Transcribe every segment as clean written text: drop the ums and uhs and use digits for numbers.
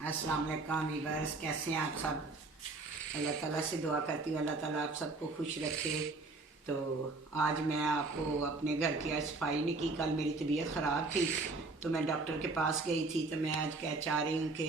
अस्सलाम वालेकुम वीवर्स, कैसे हैं आप सब। अल्लाह ताला से दुआ करती हूँ अल्लाह ताला आप सबको खुश रखे। तो आज मैं आपको अपने घर की आज सफाई नहीं की। कल मेरी तबीयत ख़राब थी तो मैं डॉक्टर के पास गई थी। तो मैं आज क्या चाह रही हूँ कि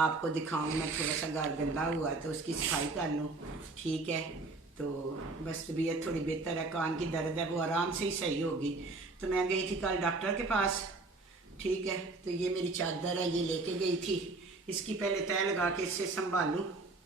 आपको दिखाऊँ। मैं थोड़ा सा घर गंदा हुआ है तो उसकी सफाई कर लूँ, ठीक है। तो बस तबीयत थोड़ी बेहतर है, कान की दर्द है वो आराम से ही सही होगी। तो मैं गई थी कल डॉक्टर के पास, ठीक है। तो ये मेरी चादर है, ये लेके गई थी। इसकी पहले तय लगा के इससे संभालूँ,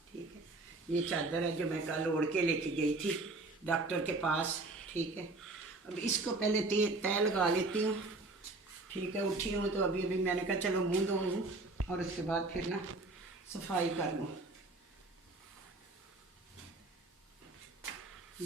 ठीक है। ये चादर है जो मैं कल ओढ़ के लेके गई थी डॉक्टर के पास, ठीक है। अब इसको पहले तय लगा लेती हूँ, ठीक है। उठी हूँ तो अभी अभी मैंने कहा चलो मुँह धो लूँ और उसके बाद फिर ना सफाई कर लूँ।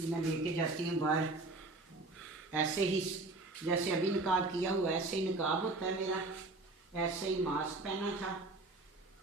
मैं लेके जाती हूँ बाहर, ऐसे ही जैसे अभी निकाब किया हुआ ऐसे ही निकाब होता है मेरा, ऐसे ही मास्क पहना था।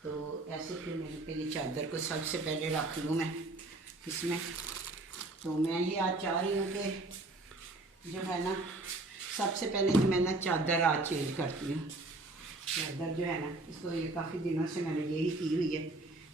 तो ऐसे फिर मेरे पे ये चादर को सबसे पहले रख लूँ मैं इसमें। तो मैं ये आज चाह रही हूँ कि जो है ना सबसे पहले जो मैं ना चादर आज चेंज करती हूँ। चादर जो है ना इसको ये काफ़ी दिनों से मैंने यही की हुई है,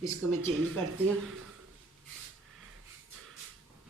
इसको मैं चेंज करती हूँ।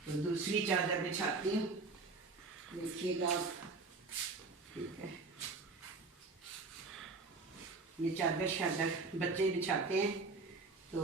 तो दूसरी चादर बिछाती हूँ, देखिएगा आप, ठीक है। ये चादर शादर बच्चे बिछाते हैं तो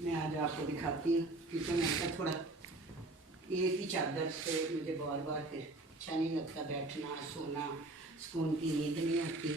मैं आज आपको दिखाती हूँ, क्योंकि मैं थोड़ा एक ही चादर से मुझे बार बार फिर अच्छा नहीं लगता, बैठना सोना सुकून की नींद नहीं आती।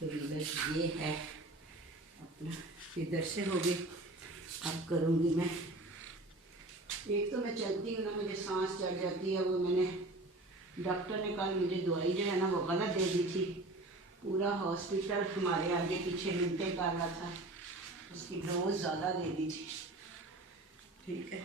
तो इधर ये है अपना, इधर से हो गई। अब करूँगी मैं, एक तो मैं चलती हूँ ना मुझे सांस चढ़ जाती है। वो मैंने डॉक्टर ने कल मुझे दवाई जो है ना वो गलत दे दी थी। पूरा हॉस्पिटल हमारे आगे पीछे मिलते कर रहा था, उसकी डोज ज़्यादा दे दी थी, ठीक है।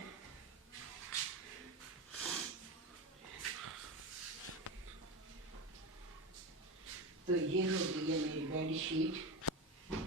तो ये हो गई है मेरी बेड शीट,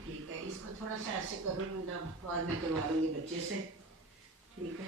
ठीक है। इसको थोड़ा सा ऐसे करूँगी, बाद में करवा लूँगी बच्चे से, ठीक है।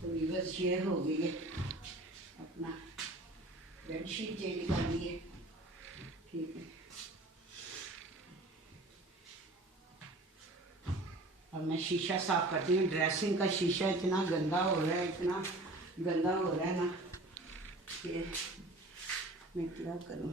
तो बस ये हो गई है अपना बेड शीट चेंज कर ली है, ठीक है। अब मैं शीशा साफ करती हूँ। ड्रेसिंग का शीशा इतना गंदा हो रहा है, इतना गंदा हो रहा है ना कि मैं क्या करूँ।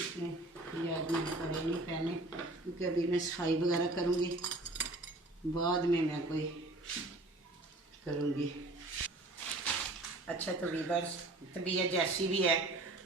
इतने ये आदमी कपड़े नहीं पहने, क्योंकि अभी मैं सफाई वगैरह करूँगी, बाद में मैं कोई करूँगी। अच्छा तो वीवर्स, तबीयत जैसी भी है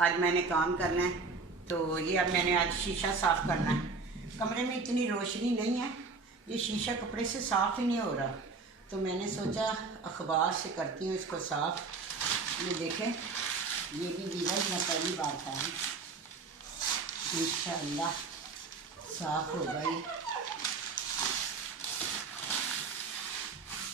आज मैंने काम करना है। तो ये अब मैंने आज शीशा साफ़ करना है। कमरे में इतनी रोशनी नहीं है, ये शीशा कपड़े से साफ़ ही नहीं हो रहा। तो मैंने सोचा अखबार से करती हूँ इसको साफ़। ये देखें, ये भी वीवर्स मैं पहली बार था, इंशाअल्लाह साफ़ हो गई।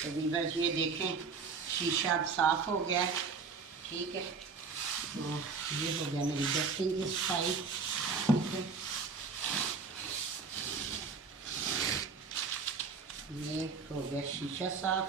तो वीवर्स ये देखें शीशा अब साफ़ हो गया है, ठीक है। तो ये हो गया मेरी डस्टिंग की सफाई, ठीक है। ये हो गया शीशा साफ।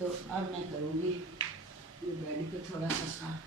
तो अब मैं करूँगी ये बेड को थोड़ा सा साफ।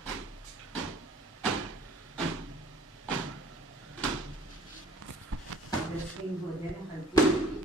डस्टिंग हो जाए ना, हल्की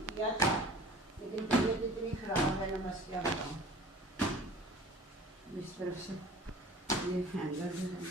किया था लेकिन तबीयत इतनी ख़राब है ना, बस क्या बताऊँ। इस तरफ से ये हैंगर जो है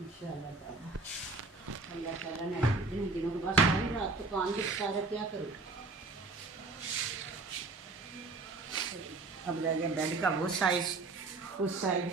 इंशाअल्लाह ताला, अल्लाह ताला ने इतने दिनों के बाद सारी रात तो कान भी सारा क्या करूँ। अब रह गया बेड का वो साइज, उस साइड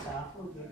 साफ हो गया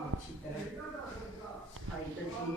अच्छी तरह सफाई करती।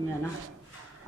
मैं ना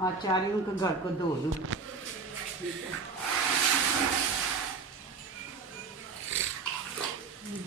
आज चाह रही हूँ कि घर को धो लूँ, ठीक है।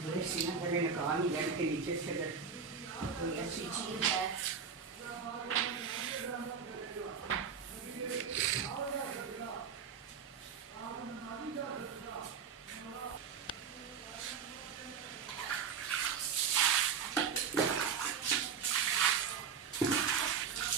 बड़े सीना बड़े निकाल बेड के नीचे से कोई ऐसी चीज है।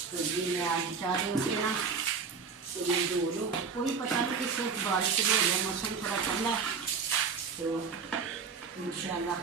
तो जी मैं आज चाह रही हूँ कि ना तो मैं धो लूँ, कोई पता नहीं कि सिर्फ बारिश शुरू हो गया, मौसम थोड़ा ठंडा है तो इंशाल्लाह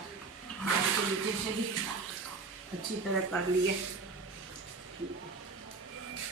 घर के नीचे से भी अच्छी तरह कर लिए।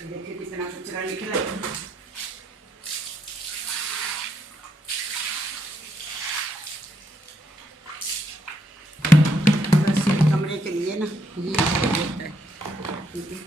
देखिए कितना कचरा निकला। बस कमरे के लिए ना ये होता है, ठीक है।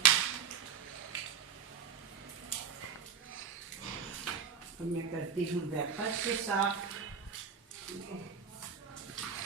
अब मैं करती हूँ वेपर के साथ,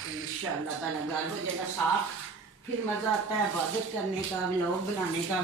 इंशाअल्लाह ताला घर हो जाएगा साफ, फिर मज़ा आता है इबादत करने का, व्लॉग बनाने का।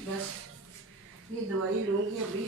बस ये दवाई लूँगी अभी,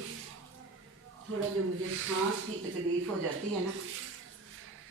थोड़ा जो मुझे सांस की तकलीफ़ हो जाती है ना,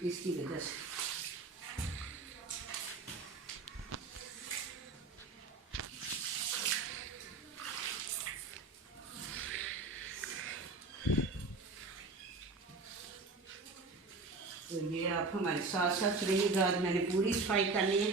इसकी वजह से। तो ये आप हमारे साथ साथ रहिएगा। आज मैंने पूरी सफाई करनी है,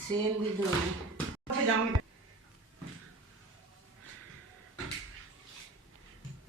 सेम भी धोना जाऊँगी।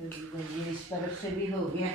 ये इस तरफ से भी हो गया,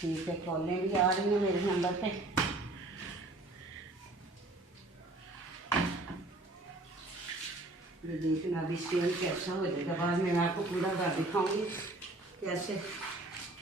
ठीक है। कॉलें भी आ रही हैं मेरे नंबर पे। ये देखना अभी सेम कैसा हो जाएगा, बाद में मैं आपको पूरा घर दिखाऊंगी कैसे।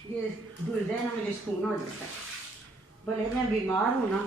ये धुल जाए ना मुझे सुकून हो जाता है, भले मैं बीमार हूँ ना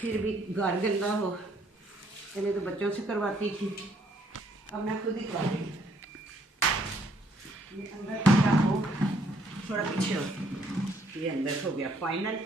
फिर भी घर गंदा हो। पहले तो बच्चों से करवाती थी, अब मैं खुद ही करवा रही हूँ। ये अंदर क्या हो, थोड़ा पीछे हो, ये अंदर हो गया फाइनल,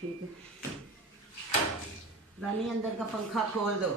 ठीक है। रानी अंदर का पंखा खोल दो।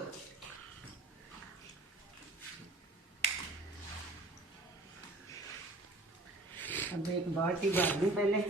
अब एक बाल्टी भर दूँ पहले,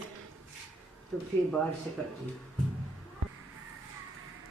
तो फिर बाहर से करती हूँ,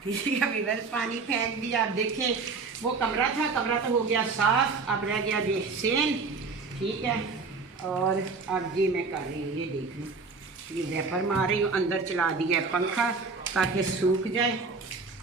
ठीक है। अभी बस पानी फेंक दिया। आप देखें वो कमरा था, कमरा तो हो गया साफ, अब रह गया ये सेन, ठीक है। और अब ये मैं कर रही हूँ, ये देख लूँ, ये वेपर मार रही हूँ, अंदर चला दिया है पंखा ताकि सूख जाए।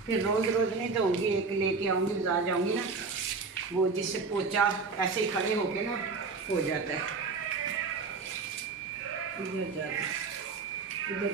फिर रोज़ रोज़ नहीं धोऊँगी, एक लेके आऊँगी, बाजार जाऊँगी ना, वो जिससे पोचा ऐसे खड़े होके ना हो जाता है। इधर जाता, इधर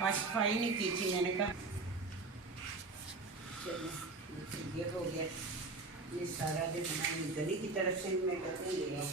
आज सफाई नहीं की थी, मैंने कहा चलो ये हो गया। ये सारा दिन मैं गली की तरफ से मैं करते ले आऊँ।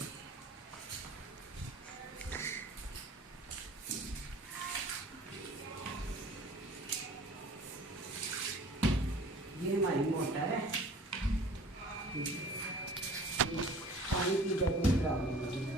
ये हमारी मोटर है, पानी की जरूरत प्रॉब्लम है।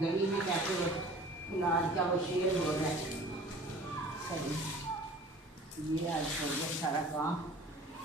गली में कैसे इलाज का वो शेर हो रहा है सही। ये आज हो गया सारा काम।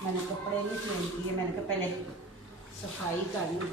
मैंने कपड़े नहीं चेंज किए, मैंने कहा पहले सफाई कर लूँ।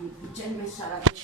किचन में सारा कुछ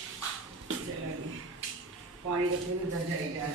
पानी का फिर उधर जाएगा।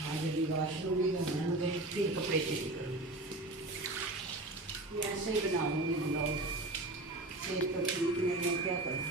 आज अभी वाशरूम भी करना है मुझे, फिर कपड़े चेंज करूँगी। ये ऐसे ही बनाऊँगी ब्लॉग, सेहत तो ठीक नहीं है, क्या करूँ।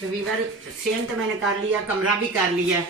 तो वीवर सेम तो मैंने कर लिया, कमरा भी कर लिया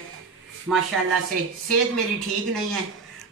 माशाल्लाह से। सेहत मेरी ठीक नहीं है,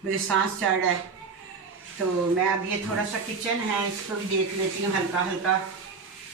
मुझे सांस चढ़ रहा है, तो मैं अब ये थोड़ा सा किचन है इसको भी देख लेती हूँ हल्का हल्का,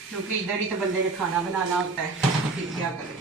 क्योंकि इधर ही तो बंदे ने खाना बनाना होता है, फिर क्या करें।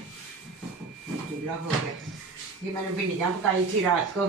चूल्हा हो गया। ये मैंने भिंडियाँ पकाई थी रात को,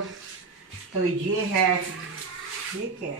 तो ये है, ठीक है।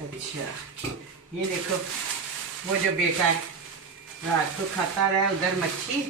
अच्छा ये देखो वो जो बेटा रात को खाता रहा, उधर मच्छी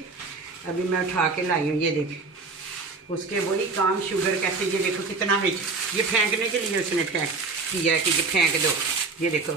अभी मैं उठा के लाई हूँ, ये देख उसके वही काम शुगर कैसे। ये देखो कितना मिर्च, ये फेंकने के लिए उसने फेंक किया है कि ये फेंक दो। ये देखो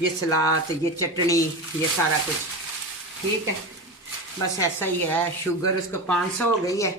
ये सलाद, ये चटनी, ये सारा कुछ, ठीक है। बस ऐसा ही है, शुगर उसको 500 हो गई है,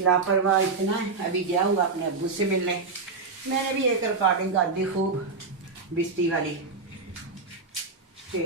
लापरवाह इतना है। अभी गया हुआ अपने अब्बू से मिलने, मैंने भी एक रिकॉर्डिंग कर दी खूब बिस्ती वाली। कि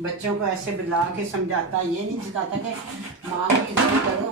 बच्चों को ऐसे बुला के समझाता, ये नहीं सिखाता कि माँ की इज्जत करो।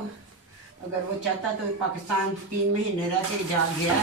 अगर वो चाहता तो पाकिस्तान 3 महीने रह के जा गया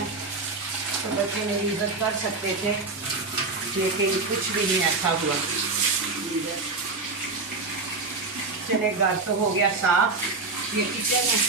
तो बच्चे मेरी इज्जत कर सकते थे, लेकिन कुछ भी नहीं ऐसा हुआ। चले, घर तो हो गया साफ। ये किचन है,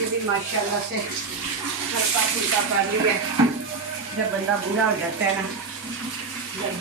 ये भी माशाल्लाह से हल्का फुल्का कर लिया। जब बंदा बूढ़ा हो जाता है ना, जब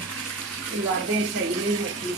औलादें सही नहीं होती,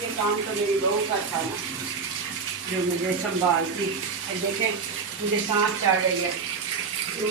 ये काम तो मेरी बहू का था ना, जो मुझे संभालती। देखें मुझे सांस चढ़ रही है, तो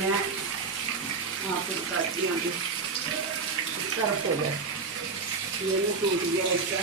मैं आपको बताती हूँ। तरफ हो गया, ये नहीं टूट गया बच्चा।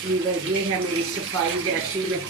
ये है मेरी सफाई जैसी में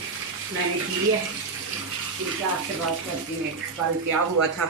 मैंने की है। ठीक है, आपसे बात करती हूँ कल क्या हुआ था।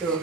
तो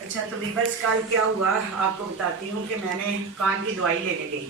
अच्छा तो भी बस कल क्या हुआ आपको बताती हूँ कि मैंने कान की दवाई लेने गई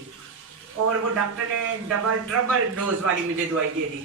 और वो डॉक्टर ने डबल ट्रबल डोज वाली मुझे दवाई दे दी।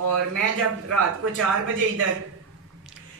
और मैं जब रात को 4 बजे इधर,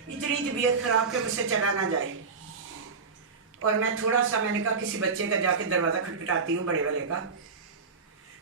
इतनी तबीयत खराब के मुझसे चला ना जाए, और मैं थोड़ा सा, मैंने कहा किसी बच्चे का जाके दरवाज़ा खटखटाती हूँ बड़े वाले का।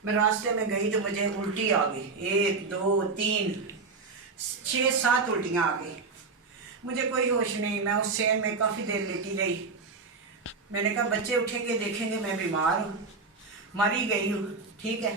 मैं रास्ते में गई तो मुझे उल्टी आ गई, 1 2 3 6 7 उल्टियाँ आ गई। मुझे कोई होश नहीं, मैं उस सेन में काफ़ी देर लेटी रही। मैंने कहा बच्चे उठेंगे देखेंगे मैं बीमार हूँ, मरी गई हूँ। ठीक है,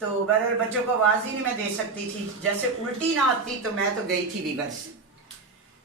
तो बहरहाल बच्चों को आवाज़ ही नहीं मैं दे सकती थी। जैसे उल्टी ना आती तो मैं तो गई थी वीवर्स।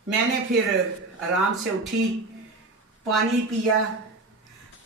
मैंने फिर आराम से उठी, पानी पिया,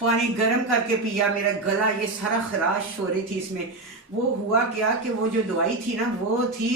पानी गर्म करके पिया। मेरा गला ये सारा खराश हो रही थी इसमें। वो हुआ क्या कि वो जो दवाई थी ना, वो थी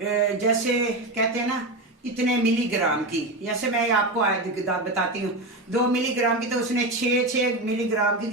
जैसे कहते हैं ना इतने मिलीग्राम की। जैसे मैं आपको बताती हूँ 2 मिलीग्राम की, तो उसने 6 मिलीग्राम की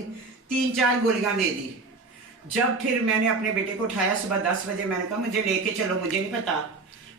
3-4 गोलियां दे दी। जब फिर मैंने अपने बेटे को उठाया सुबह 10 बजे, मैंने कहा मुझे लेके चलो, मुझे नहीं पता,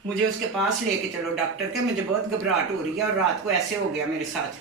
मुझे उसके पास लेके चलो डॉक्टर के, मुझे बहुत घबराहट हो रही है और रात को ऐसे हो गया मेरे साथ।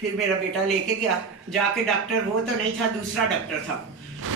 फिर मेरा बेटा लेके गया जाके डॉक्टर, वो तो नहीं था, दूसरा डॉक्टर था,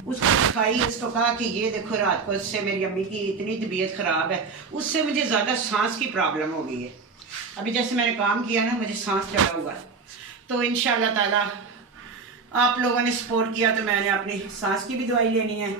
उसको दिखाई। उसको कहा कि ये देखो रात को इससे मेरी अम्मी की इतनी तबीयत ख़राब है, उससे मुझे ज़्यादा सांस की प्रॉब्लम हो गई है। अभी जैसे मैंने काम किया ना, मुझे सांस चढ़ा हुआ। तो इंशाल्लाह ताला आप लोगों ने सपोर्ट किया तो मैंने अपनी सांस की भी दवाई लेनी है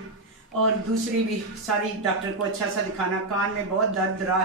और दूसरी भी सारी डॉक्टर को अच्छा सा दिखाना। कान में बहुत दर्द रहा।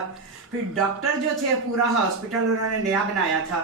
फिर डॉक्टर जो थे, पूरा हॉस्पिटल उन्होंने नया बनाया था,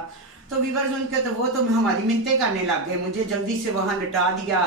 तो वीवर्स उनके तो वो तो हमारी मिन्नतें करने लग गए, मुझे जल्दी से वहाँ लटा दिया,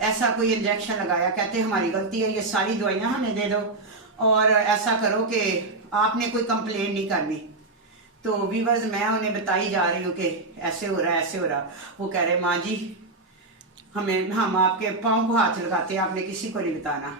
ऐसा कोई इंजेक्शन लगाया। कहते हमारी गलती है, ये सारी दवाइयाँ हमें दे दो और ऐसा करो कि आपने कोई कंप्लेन नहीं करनी। तो वीवर्स मैं उन्हें बताई जा रही हूँ कि ऐसे हो रहा है, ऐसे हो रहा। वो कह रहे माँ जी हम आपके पाँव को हाथ लगाते हैं, आपने किसी को नहीं बताना।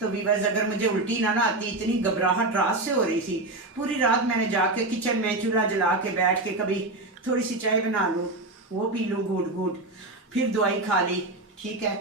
तो वीवर्स अगर मुझे उल्टी ना आती, इतनी घबराहट रात से हो रही थी। पूरी रात मैंने जाके किचन में चूल्हा जला के बैठ के कभी थोड़ी सी चाय बना लूँ, वो पी लूँ घूट घूट, फिर दवाई खा ली। ठीक है,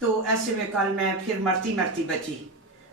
तो ऐसे में कल मैं फिर मरती मरती बची।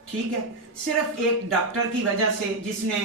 ठीक है, सिर्फ एक डॉक्टर की वजह से, जिसने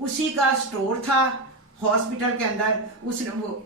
उसी का स्टोर था हॉस्पिटल के अंदर, उसने वो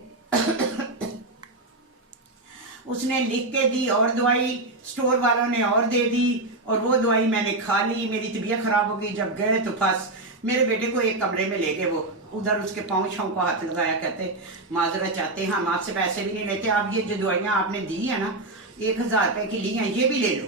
उसने लिख के दी और दवाई स्टोर वालों ने और दे दी, और वो दवाई मैंने खा ली। मेरी तबीयत खराब हो गई। जब गए तो बस मेरे बेटे को एक कमरे में ले गए, वो उधर उसके पाँव छाँव को हाथ लगाया, कहते माजरत चाहते हैं, हम आपसे पैसे भी नहीं लेते, आप ये जो दवाइयाँ आपने दी है ना 1000 रुपये की ली हैं, ये भी ले लो।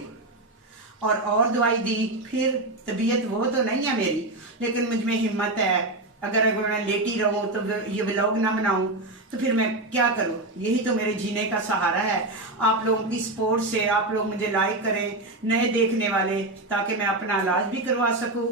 और दवाई दी। फिर तबीयत वो तो नहीं है मेरी, लेकिन मुझ में हिम्मत है। अगर मैं लेटी रहूँ तो ये व्लॉग ना बनाऊँ तो फिर मैं क्या करूँ? यही तो मेरे जीने का सहारा है। आप लोगों की सपोर्ट से आप लोग मुझे लाइक करें, नए देखने वाले, ताकि मैं अपना इलाज भी करवा सकूँ।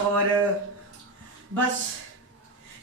और बस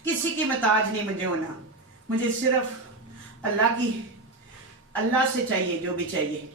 किसी की मोहताज नहीं मुझे होना, मुझे सिर्फ अल्लाह से चाहिए जो भी चाहिए।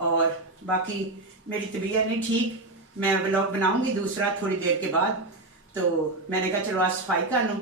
और बाकी मेरी तबीयत नहीं ठीक, मैं व्लॉग बनाऊंगी दूसरा थोड़ी देर के बाद। तो मैंने कहा चलो आज सफाई कर लूँ।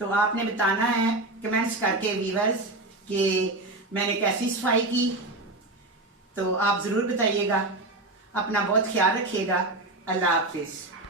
तो आपने बताना है कमेंट्स करके व्यूअर्स कि मैंने कैसी सफाई की, तो आप ज़रूर बताइएगा। अपना बहुत ख्याल रखिएगा। अल्लाह हाफिज़।